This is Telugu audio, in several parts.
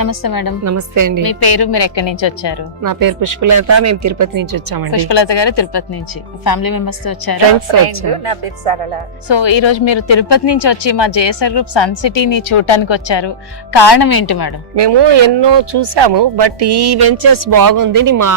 నమస్తే మేడం. నమస్తే అండి. మీ పేరు, మీరు ఎక్కడి నుంచి వచ్చారు? నా పేరు పుష్పలత, మేము తిరుపతి నుంచి వచ్చామండి. పుష్పలత గారు తిరుపతి నుంచి. ఫ్యామిలీ మెంబర్స్ తో వచ్చారా? ఫ్రెండ్స్ వచ్చారు. నా పేరు సరళ. సో ఈ రోజు మీరు తిరుపతి నుంచి వచ్చి మా జేఎస్ఆర్ గ్రూప్ సన్ సిటీని చూడటానికి వచ్చారు. కారణం ఏంటి మేడం? మేము ఎన్నో చూసాము, బట్ ఈ వెంచర్స్ బాగుంది అని మా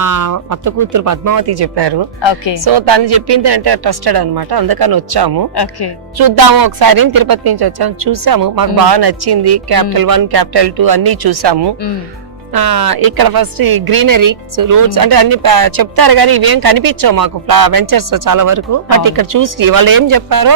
అత్త కూతురు పద్మావతి చెప్పారు. ఓకే సో తను చెప్పింది అంటే ట్రస్టెడ్ అన్నమాట, అందుకని వచ్చాము. ఓకే చూద్దాము ఒకసారి అని తిరుపతి నుంచి వచ్చాము, చూసాము, మాకు బాగా నచ్చింది. క్యాపిటల్ 1 క్యాపిటల్ 2 అన్ని చూసాము. ఇక్కడ ఫస్ట్ గ్రీనరీ రోడ్స్ అంటే అన్ని చెప్తారు కానీ ఇవేం కనిపించవు మాకు వెంచర్స్ చాలా వరకు. బట్ ఇక్కడ చూసి వాళ్ళు ఏం చెప్పారో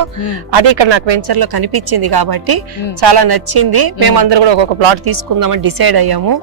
అది ఇక్కడ నాకు వెంచర్ లో కనిపించింది కాబట్టి చాలా నచ్చింది. మేమందరూ కూడా ఒక్కొక్క ప్లాట్ తీసుకుందామని డిసైడ్ అయ్యాము.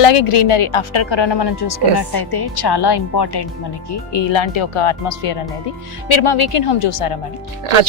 అలాగే గ్రీనరీ ఆఫ్టర్ కరోనా మనం చూసుకున్నట్టయితే చాలా ఇంపార్టెంట్ మనకి ఇలాంటి ఒక అట్మాస్ఫియర్ అనేది. మీరు మా వీకెండ్ హోమ్ చూసారా మేడం?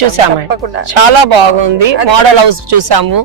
చూసాము, చాలా బాగుంది. మోడల్ హౌస్ చూసాము.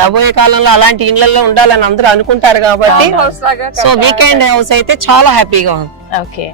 రాబోయే కాలంలో అలాంటి ఇళ్లలో ఉండాలని అందరూ అనుకుంటారు కాబట్టి సో వీకెండ్ హౌస్ అయితే చాలా హ్యాపీగా ఉంది. ఓకే,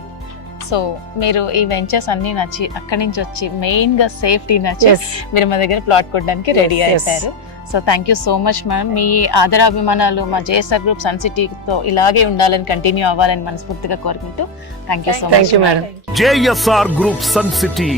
సో మీరు ఈ వెంచర్స్ అన్ని నచ్చి అక్కడి నుంచి వచ్చి మెయిన్ గా సేఫ్టీ నచ్చి మీరు మా దగ్గర ప్లాట్ కొట్టడానికి రెడీ అయిపోయారు. So thank you so much ma'am. మీ ఆదరాభిమానాలు మా జేఎస్ఆర్ గ్రూప్ సన్ సిటీతో ఇలాగే ఉండాలని, కంటిన్యూ అవ్వాలని మనస్ఫూర్తిగా కోరుకుంటూ thank you so much madam. JSR group sun city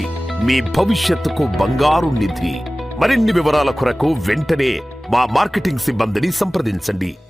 మీ భవిష్యత్తుకు బంగారు నిధి. మరిన్ని వివరాల కొరకు వెంటనే మా మార్కెటింగ్ సిబ్బందిని సంప్రదించండి.